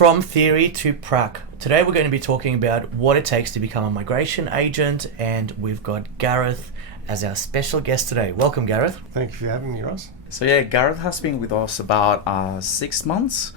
From theory to prac. Today we're going to be talking about what it takes to become a migration agent, and we've got Gareth as our special guest today. Welcome, Gareth. Thank you for having me, Ross. So yeah, Gareth has been with us about 6 months,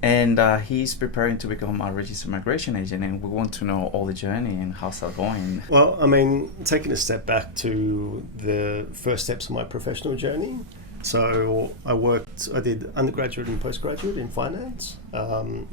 and he's preparing to become a registered migration agent, and we want to know all the journey and how's that going. Well, I mean, taking a step back to the first steps of my professional journey. So I did undergraduate and postgraduate in finance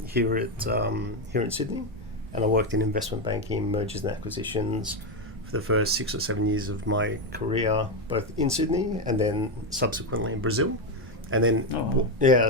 here in Sydney, and I worked in investment banking, mergers and acquisitions for the first 6 or 7 years of my career, both in Sydney and then subsequently in Brazil. And then, there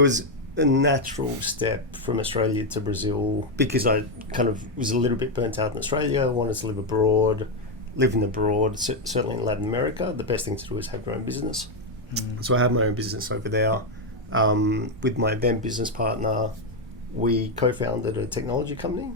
was a natural step from Australia to Brazil because I kind of was a little bit burnt out in Australia, wanted to live abroad. Living abroad, certainly in Latin America, the best thing to do is have your own business. So I had my own business over there. With my then business partner, we co-founded a technology company.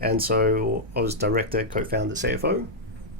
And so I was director, co-founder, CFO.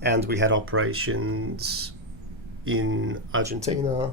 And we had operations in Argentina,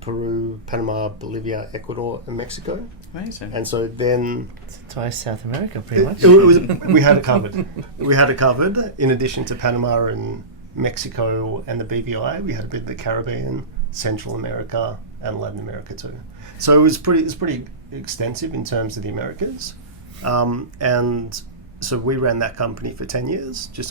Peru, Panama, Bolivia, Ecuador, and Mexico. Amazing. And so then... It's entire South America, pretty much. We had it covered. We had it covered. In addition to Panama and Mexico and the BVI, we had a bit of the Caribbean, Central America, and Latin America too. So it was pretty extensive in terms of the Americas. And so we ran that company for 10 years, just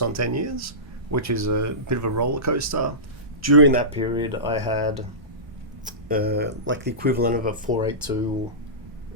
on 10 years, which is a bit of a roller coaster. During that period, I had like the equivalent of a 482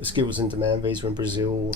skills and demand visa in Brazil,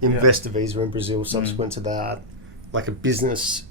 investor visa in Brazil subsequent to that, like a business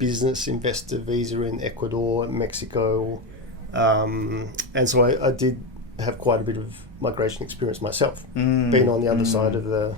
investor visa in Ecuador, Mexico, and so I did have quite a bit of migration experience myself, being on the other side of the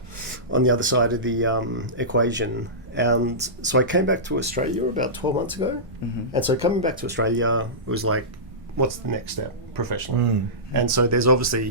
equation. And so I came back to Australia about 12 months ago, and so coming back to Australia was like, what's the next step professionally? And so there's obviously,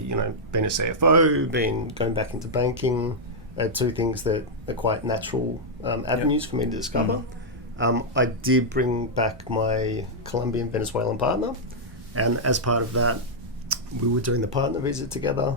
being a CFO, going back into banking, two things that are quite natural avenues for me to discover. I did bring back my Colombian Venezuelan partner, and as part of that, we were doing the partner visa together,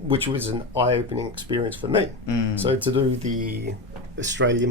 which was an eye-opening experience for me. So to do the Australian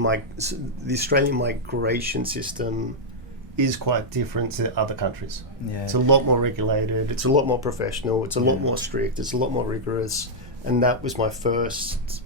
migration system is quite different to other countries. It's a lot more regulated, it's a lot more professional, it's a lot more strict, it's a lot more rigorous, and that was my first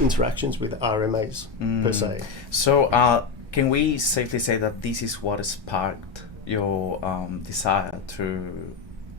interactions with RMAs per se. So can we safely say that this is what sparked your desire to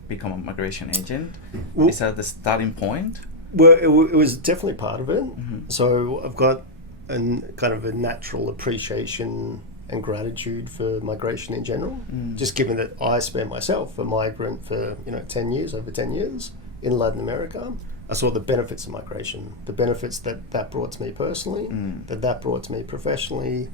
become a migration agent? Well, is that the starting point? Well, it was definitely part of it. So I've got a kind of a natural appreciation and gratitude for migration in general, just given that I spent myself a migrant for over 10 years in Latin America. I saw the benefits of migration, the benefits that brought to me personally, that brought to me professionally,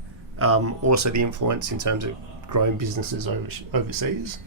also the influence in terms of growing businesses overseas,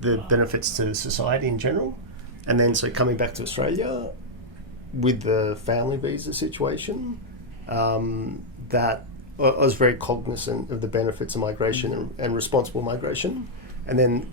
the benefits to society in general. And then so coming back to Australia with the family visa situation, that I was very cognizant of the benefits of migration and responsible migration, and then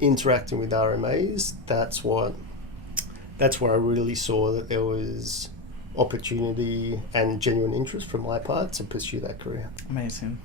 interacting with RMAs. That's where I really saw that there was opportunity and genuine interest from my part to pursue that career. Amazing.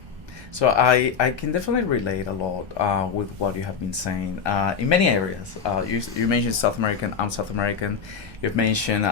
So I can definitely relate a lot with what you have been saying in many areas. You mentioned South American. I'm South American. You've mentioned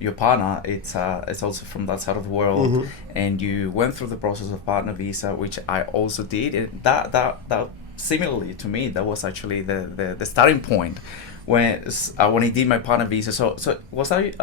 your partner. It's also from that side of the world, and you went through the process of partner visa, which I also did. And that similarly to me, that was actually the starting point when I did my partner visa. So was that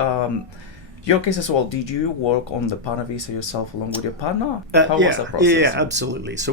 your case as well? Did you work on the partner visa yourself along with your partner? How was that process? Yeah, absolutely. So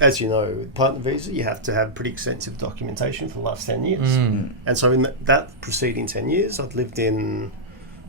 as you know, partner visa, you have to have pretty extensive documentation for the last 10 years. And so in that preceding 10 years, I'd lived in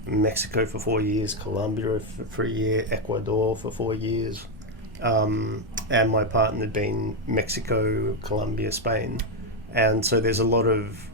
Mexico for 4 years, Colombia for a year, Ecuador for 4 years, and my partner had been Mexico, Colombia, Spain. And so there's a lot of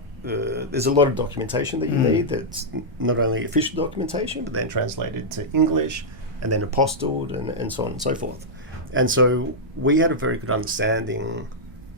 documentation that you need. That's not only official documentation, but then translated to English and then apostilled and so on and so forth. And so we had a very good understanding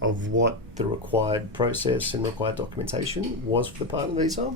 of what the required process and required documentation was for the partner visa.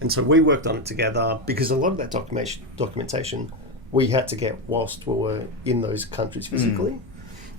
And so we worked on it together because a lot of that documentation we had to get whilst we were in those countries physically.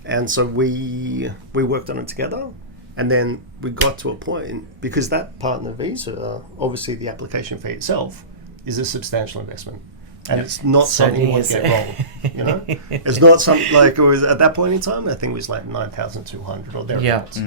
And so we worked on it together. And then we got to a point, because that partner visa, obviously the application fee itself is a substantial investment. And it's not something you want to get wrong, you know? It's not something like it was at that point in time, I think it was like 9,200 or thereabouts.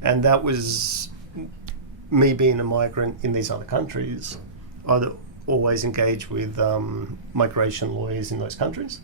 And that was me being a migrant in these other countries. I'd always engage with migration lawyers in those countries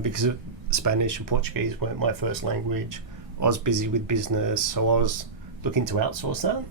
because Spanish and Portuguese weren't my first language. I was busy with business, so I was looking to outsource that.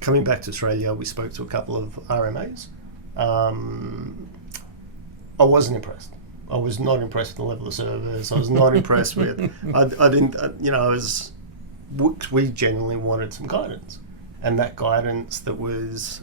Coming back to Australia, we spoke to a couple of RMAs. I wasn't impressed. I was not impressed with the level of service. I was not impressed with. I didn't. We genuinely wanted some guidance, and that guidance that was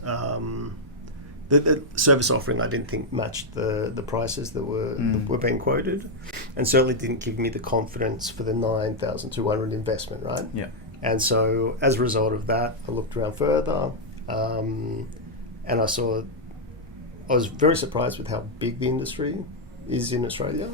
the service offering, I didn't think matched the prices that were being quoted, and certainly didn't give me the confidence for the 9,200 investment, right? Yeah. And so as a result of that, I looked around further, and I was very surprised with how big the industry is in Australia,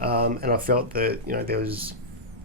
and I felt that there was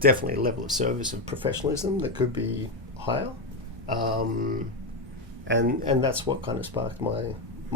definitely a level of service of professionalism that could be higher, and that's what kind of sparked my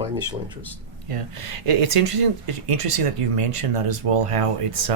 initial interest. Yeah, it's interesting that you mentioned that as well, how it's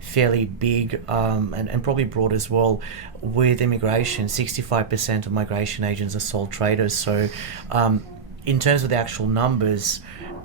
fairly big and probably broad as well. With immigration, 65% of migration agents are sole traders. So in terms of the actual numbers,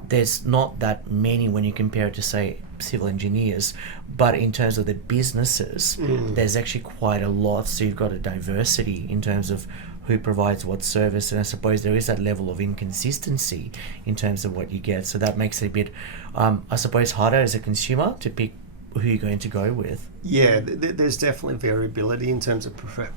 there's not that many when you compare it to, say, civil engineers. But in terms of the businesses, there's actually quite a lot. So you've got a diversity in terms of who provides what service, and I suppose there is that level of inconsistency in terms of what you get. So that makes it a bit, I suppose, harder as a consumer to pick who you're going to go with. Yeah, there's definitely variability in terms of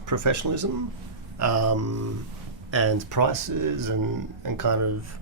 professionalism and prices and kind of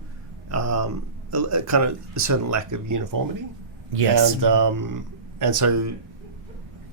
a certain lack of uniformity. Yes. And so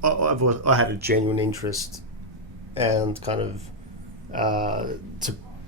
I had a genuine interest and kind of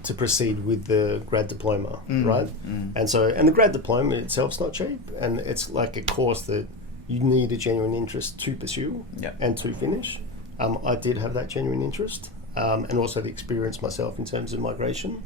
to proceed with the grad diploma, right? And the grad diploma itself's not cheap, and it's like a course that you need a genuine interest to pursue and to finish. I did have that genuine interest, and also the experience myself in terms of migration,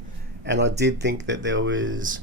and I did think that there was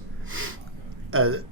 a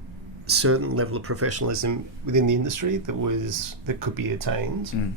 certain level of professionalism within the industry that could be attained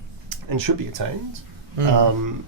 and should be attained. And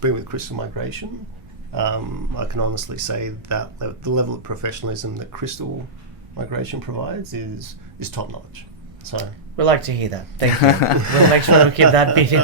being with Crystal Migration, I can honestly say that the level of professionalism that Crystal Migration provides is top notch. So we'd like to hear that. Thank you. We'll make sure we keep that bit in.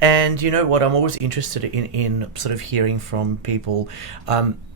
And you know what? I'm always interested in sort of hearing from people.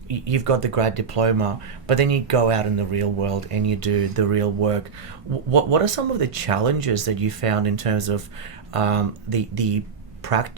You've got the grad diploma, but then you go out in the real world and you do the real work. What are some of the challenges that you found in terms of the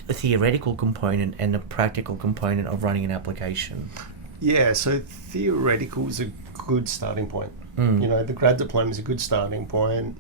theoretical component and the practical component of running an application? Yeah, so theoretical is a good starting point. The grad diploma is a good starting point.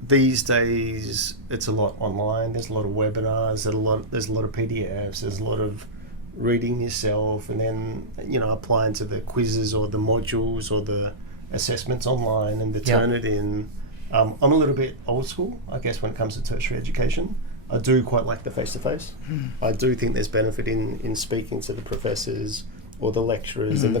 These days, it's a lot online. There's a lot of webinars. There's a lot of PDFs. There's a lot of reading yourself, and then applying to the quizzes or the modules or the assessments online and to turn it in. I'm a little bit old school, I guess, when it comes to tertiary education. I do quite like the face-to-face. I do think there's benefit in speaking to the professors or the lecturers and the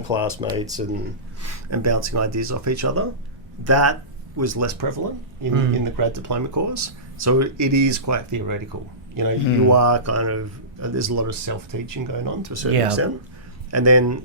classmates and bouncing ideas off each other. That was less prevalent in the grad diploma course. So it is quite theoretical. You are kind of, there's a lot of self-teaching going on to a certain extent. And then,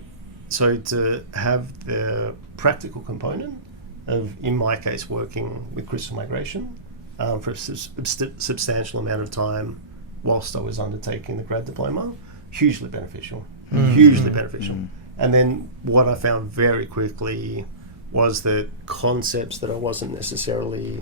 so to have the practical component of, in my case, working with Crystal Migration for a substantial amount of time whilst I was undertaking the grad diploma, hugely beneficial. Hugely beneficial. And then what I found very quickly was that concepts that I wasn't necessarily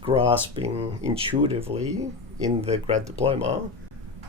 grasping intuitively in the grad diploma,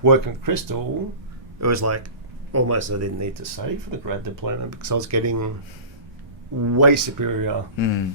working with Crystal, it was like almost I didn't need to study for the grad diploma because I was getting way superior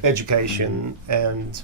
education and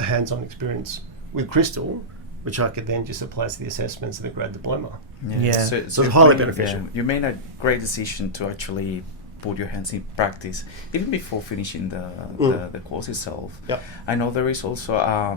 hands-on experience with Crystal which I could then just apply to the assessments of the grad diploma. Yeah. So it's highly beneficial. You made a great decision to actually put your hands in practice even before finishing the course itself. Yep. I know there is also a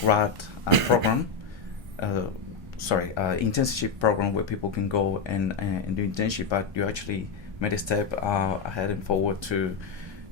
grad program, internship program where people can go and do internship, but you actually made a step ahead and forward to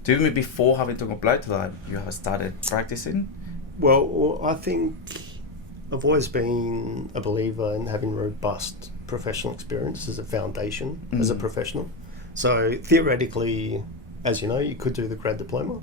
even before having to apply to that, you have started practicing. Well, I think I've always been a believer in having robust professional experience as a foundation as a professional. So theoretically, as you know, you could do the grad diploma,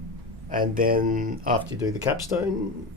and then after you do the capstone,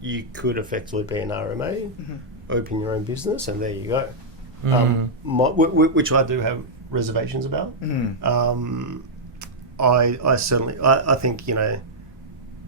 you could effectively be an RMA, open your own business, and there you go. Which I do have reservations about. I certainly think,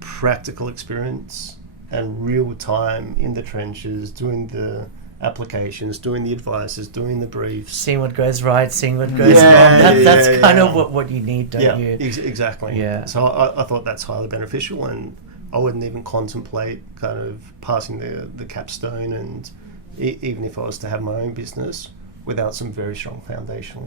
practical experience and real time in the trenches, doing the applications, doing the advices, doing the briefs, seeing what goes right, seeing what goes wrong. That's kind of what you need, don't you? Exactly. Yeah. So I thought that's highly beneficial, and I wouldn't even contemplate kind of passing the capstone, and even if I was to have my own business, without some very strong foundational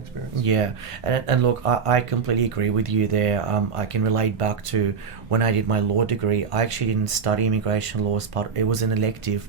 experience. Yeah, and look, I completely agree with you there. I can relate back to when I did my law degree. I actually didn't study immigration law as it was an elective.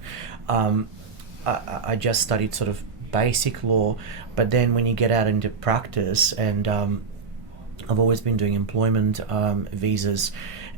I just studied sort of basic law, but then when you get out into practice, and I've always been doing employment visas,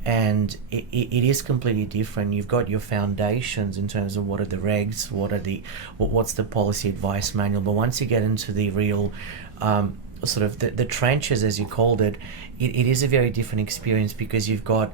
and it is completely different. You've got your foundations in terms of what are the regs, what's the policy advice manual, but once you get into the real sort of the trenches, as you called it, it is a very different experience, because you've got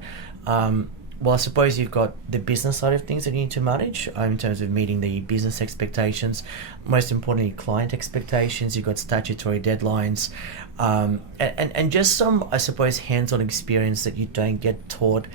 I suppose you've got the business side of things that you need to manage in terms of meeting the business expectations, most importantly client expectations. You've got statutory deadlines, and just some, I suppose, hands-on experience that you don't get taught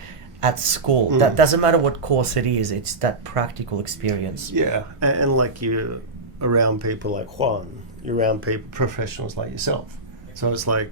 at school. That doesn't matter what course it is, it's that practical experience. Yeah, and like you're around people like Juan, you're around people, professionals like yourself. So it's like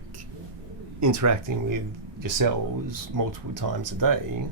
interacting with yourselves multiple times a day.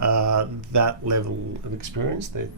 That level of experience that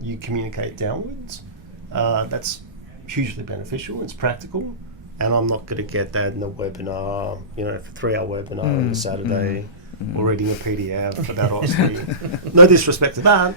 you communicate downwards, that's hugely beneficial. It's practical, and I'm not going to get that in a webinar, for 3-hour webinar on a Saturday, or reading a PDF about OSCE. No disrespect to that,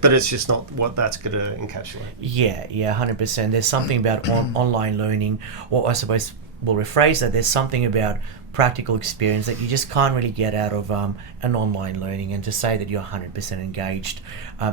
but it's just not what that's going to encapsulate. Yeah, 100%. There's something about online learning, or I suppose we'll rephrase that, there's something about practical experience that you just can't really get out of an online learning, and to say that you're 100% engaged,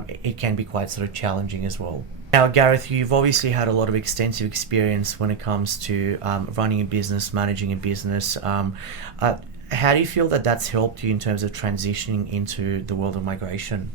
it can be quite sort of challenging as well. Now, Gareth, you've obviously had a lot of extensive experience when it comes to running a business, managing a business. How do you feel that that's helped you in terms of transitioning into the world of migration?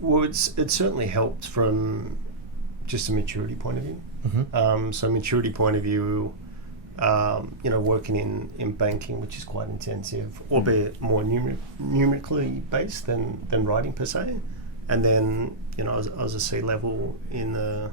Well, it's certainly helped from just a maturity point of view. So maturity point of view, working in banking, which is quite intensive, albeit more numerically based than writing per se. And then, I was a C-level in a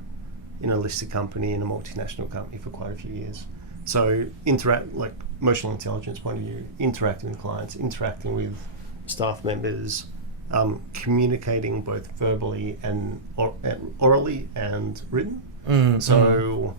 listed company, in a multinational company for quite a few years. So like emotional intelligence point of view, interacting with clients, interacting with staff members, communicating both verbally and orally and written. So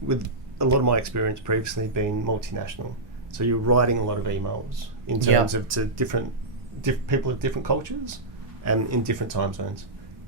with a lot of my experience previously being multinational, so you're writing a lot of emails in terms of to different people of different cultures and in different time zones,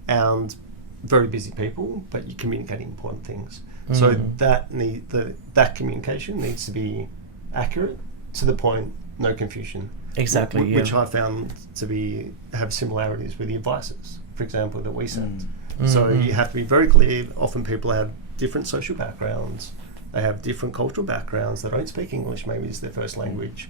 and very busy people, but you're communicating important things. So that communication needs to be accurate, to the point, no confusion. Exactly. Which I found to have similarities with the advices, for example, that we sent. So you have to be very clear. Often people have different social backgrounds. They have different cultural backgrounds. They don't speak English, maybe it's their first language.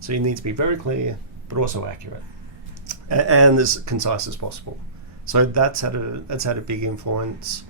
So you need to be very clear, but also accurate, and as concise as possible. So that's had a big influence.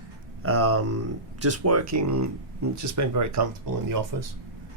Just being very comfortable in the office,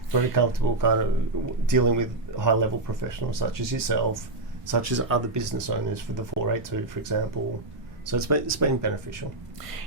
very comfortable kind of dealing with high-level professionals such as yourself, such as other business owners for the 482, for example. So it's been beneficial.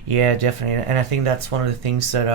Yeah, definitely, and I think that's one of the things that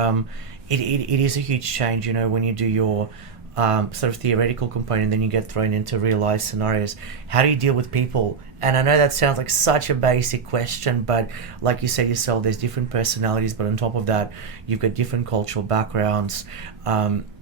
it is a huge change. When you do your sort of theoretical component, then you get thrown into real life scenarios. How do you deal with people And I know that sounds like such a basic question, but like you said yourself, there's different personalities, but on top of that, you've got different cultural backgrounds.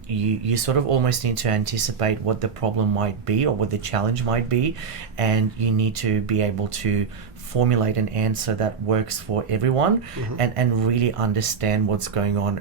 You sort of almost need to anticipate what the problem might be or what the challenge might be, and you need to be able to formulate an answer that works for everyone, and really understand what's going on.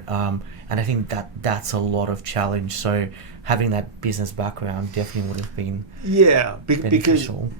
And I think that's a lot of challenge. So having that business background definitely would have been because beneficial.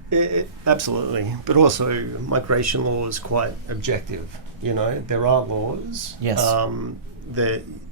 Absolutely, but also migration law is quite objective. There are laws. Yes.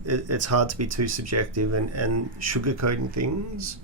It's hard to be too subjective, and sugarcoating things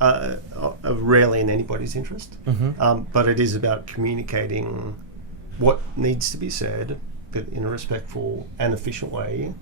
are rarely in anybody's interest. But it is about communicating what needs to be said, but in a respectful and efficient way,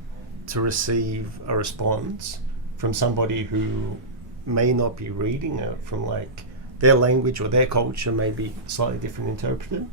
to receive a response from somebody who may not be reading it from like their language, or their culture may be slightly different interpreted.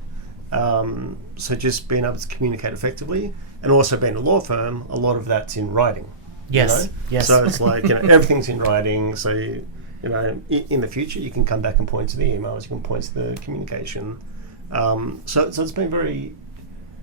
So just being able to communicate effectively, and also being a law firm, a lot of that's in writing. Yes. Yes. So it's like everything's in writing. So in the future you can come back and point to the emails, you can point to the communication. So it's been very,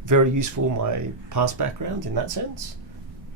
very useful, my past background in that sense.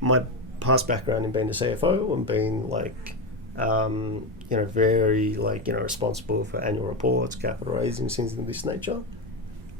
My past background in being a CFO and being very responsible for annual reports, capital raising, things of this nature,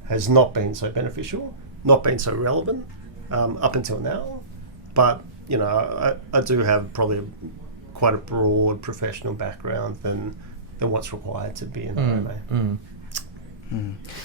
has not been so beneficial, not been so relevant up until now. But I do have probably quite a broad professional background than what's required to be in MMA.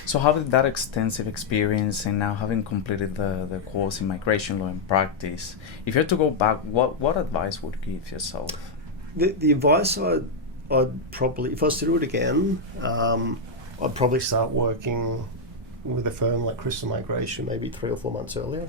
So having that extensive experience and now having completed the course in migration law and practice, if you had to go back, what advice would you give yourself? The advice I'd probably, if I was to do it again, I'd probably start working with a firm like Crystal Migration maybe 3 or 4 months earlier.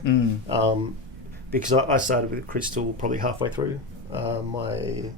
Because I started with Crystal probably halfway through my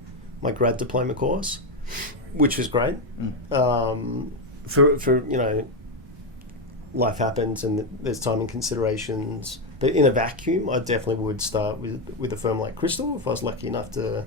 grad diploma course, which was great. For life happens and there's timing considerations, but in a vacuum I definitely would start with a firm like Crystal if I was lucky enough to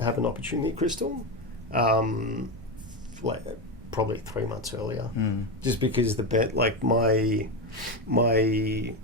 have an opportunity at Crystal, like probably 3 months earlier, just because my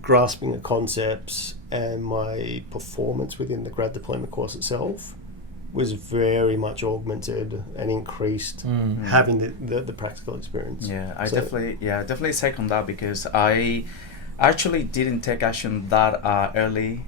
grasping of concepts and my performance within the grad diploma course itself was very much augmented and increased having the practical experience. I definitely second that, because I actually didn't take action that early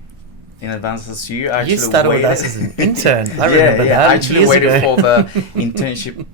in advance as you. You started with us as an intern. I remember that. I actually waited for the internship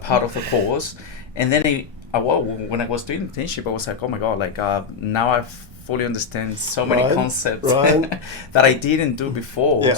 part of the course, and then when I was doing internship, I was like, oh my god, now I fully understand so many concepts that I didn't do before. I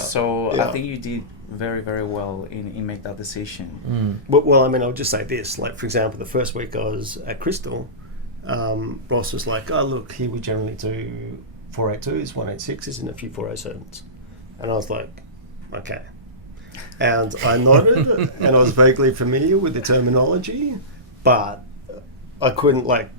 think you did very, very well in make that decision. Well, I mean, I'll just say this, like for example, the first week I was at Crystal, Ross was like, oh look, here we generally do 482s, 186s and a few 407s. And I was like, okay. And I nodded and I was vaguely familiar with the terminology, but I couldn't a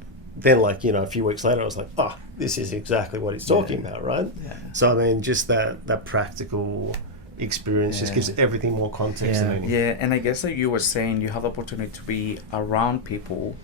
few weeks later I was like, oh, this is exactly what he's talking about, right? So I mean, just that practical experience just gives everything more context and meaning. And I guess that you were saying you have the opportunity to be around people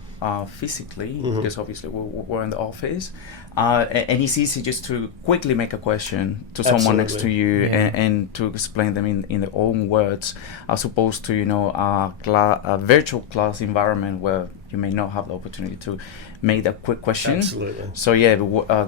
physically, because obviously we're in the office, and it's easy just to quickly make a question to someone next to you and to explain them in their own words, as opposed to a virtual class environment where you may not have the opportunity to make that quick question. Absolutely. So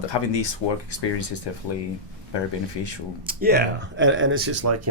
having this work experience is definitely very beneficial. And it's just like,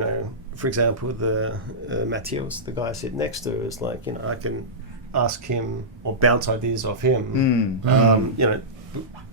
for example, the Matthias, the guy I sit next to, is like, I can ask him or bounce ideas off him,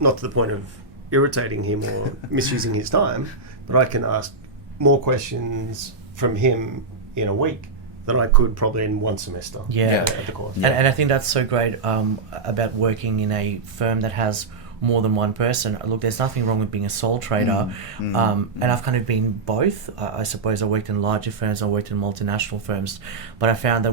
not to the point of irritating him or misusing his time, but I can ask more questions from him in a week than I could probably in one semester at the course. And I think that's so great about working in a firm that has more than one person. Look, there's nothing wrong with being a sole trader, and I've kind of been both. I suppose I worked in larger firms, I worked in multinational firms, but I found that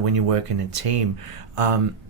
when you work in a team,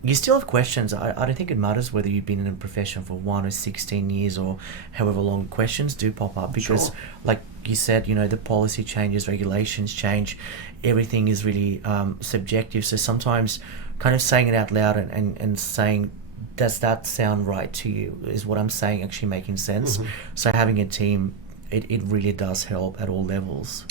you still have questions. I don't think it matters whether you've been in a profession for 1 or 16 years or however long. Questions do pop up because, like you said, the policy changes, regulations change, everything is really subjective. So sometimes kind of saying it out loud and saying, does that sound right to you? Is what I'm saying actually making sense? Mhm. So having a team, it really does help at all levels.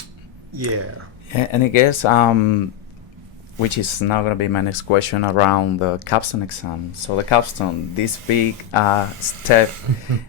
Yeah. And I guess, which is now going to be my next question around the capstone exam. So the capstone, this big step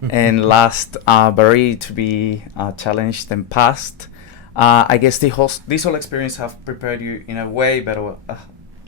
and last barrier to be challenged and passed. I guess this whole experience have prepared you in a way better,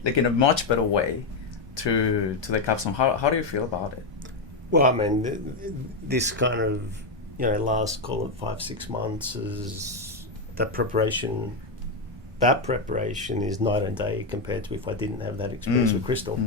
like in a much better way to the capstone. How do you feel about it? Well, I mean, this kind of, last, call it 5-6 months is that preparation. That preparation is night and day compared to if I didn't have that experience with Crystal,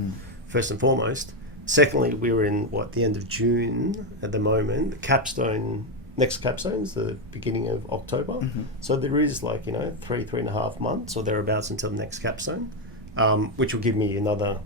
first and foremost. Secondly, we're in, the end of June at the moment. The capstone, next capstone is the beginning of October. So there is 3.5 months or thereabouts until the next capstone, which will give me another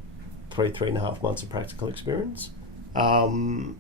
3.5 months of practical experience. And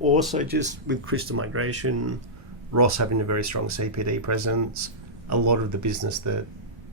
also just with Crystal Migration, Ross having a very strong CPD presence, a lot of the business that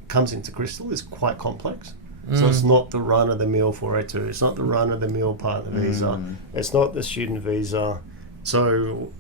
comes into Crystal is quite complex. So it's not the run-of-the-mill 402, it's not the run-of-the-mill partner visa, it's not the student visa. So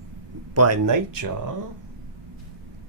by nature,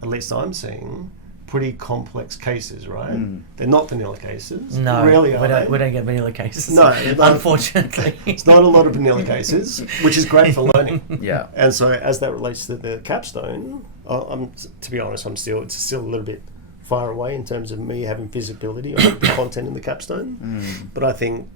at least I'm seeing, pretty complex cases, right? They're not vanilla cases. No, Really we don't get vanilla cases. No, unfortunately. It's not a lot of vanilla cases, which is great for learning. Yeah. And so as that relates to the capstone, to be honest, it's still a little bit far away in terms of me having visibility on the content in the capstone. But I think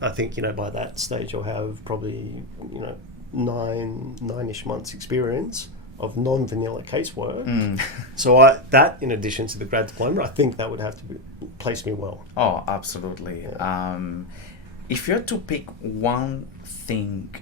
by that stage I'll have probably 9-ish months experience of non-vanilla casework. So that in addition to the grad diploma, I think that would have to place me well. Oh, absolutely. Yeah. If you had to pick one thing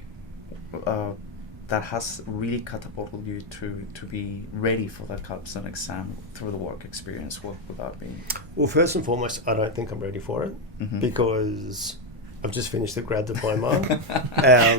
that has really catapulted you to be ready for that capstone exam through the work experience, what would that be? Well, first and foremost, I don't think I'm ready for it because I've just finished the grad diploma.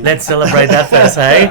Let's celebrate that first, hey?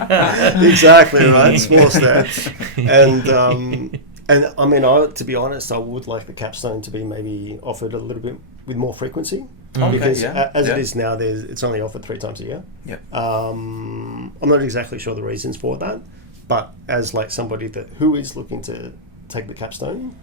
Exactly, right? Small steps. And I mean, to be honest, I would like the capstone to be maybe offered a little bit with more frequency. Because as it is now, it's only offered 3 times a year. Yeah. I'm not exactly sure the reasons for that, but as somebody who is looking to take the capstone,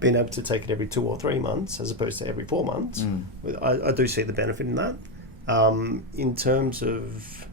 being able to take it every 2 or 3 months as opposed to every 4 months, I do see the benefit in that. In terms of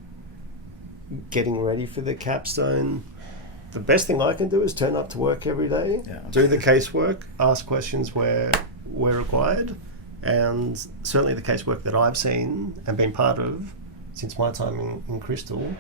getting ready for the capstone, the best thing I can do is turn up to work every day, do the casework, ask questions where required. And certainly the casework that I've seen and been part of since my time in Crystal,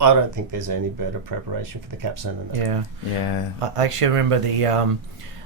I don't think there's any better preparation for the capstone than that. Yeah. I actually remember the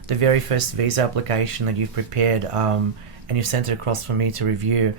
very first visa application that you've prepared, and you sent it across for me to review,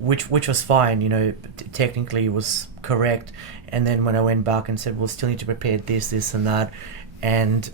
which was fine. Technically it was correct. And then when I went back and said, we'll still need to prepare this and that, and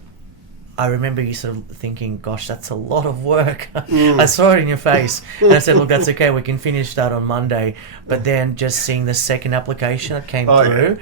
I remember you sort of thinking, gosh, that's a lot of work. I saw it in your face. And I said, look, that's okay. We can finish that on Monday. But then just seeing the second application that came through,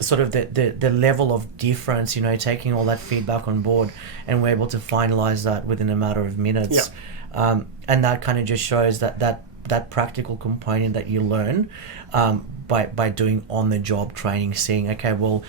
sort of the level of difference, taking all that feedback on board, and we're able to finalize that within a matter of minutes. And that kind of just shows that practical component that you learn by doing on-the-job training, seeing, okay, well,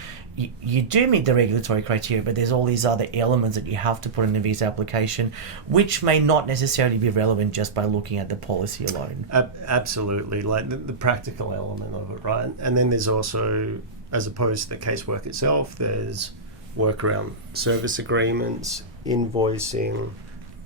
you do meet the regulatory criteria, but there's all these other elements that you have to put in the visa application, which may not necessarily be relevant just by looking at the policy alone. Absolutely, the practical element of it, right? And then there's also, as opposed to the casework itself, there's work around service agreements, invoicing,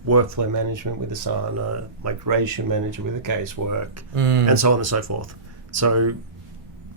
workflow management with Asana, migration manager with the casework, and so on and so forth. So,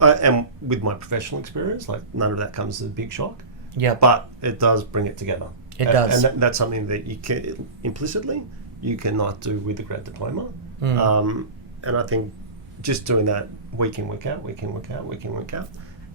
and with my professional experience, none of that comes as a big shock. Yeah. But it does bring it together. It does. And that's something that you can implicitly you cannot do with the grad diploma. And I think just doing that week in, week out,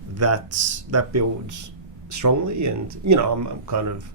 that builds strongly. And I'm kind of,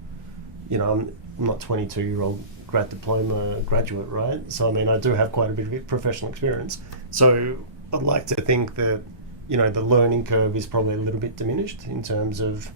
I'm not 22-year-old grad diploma graduate, right? So I mean, I do have quite a bit of professional experience. So I'd like to think that the learning curve is probably a little bit diminished in terms of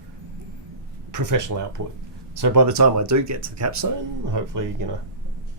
professional output. So by the time I do get to the capstone, hopefully,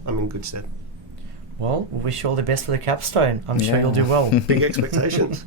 I'm in good stead. Well, we wish you all the best for the capstone. I'm sure Yeah. you'll do well. Big expectations.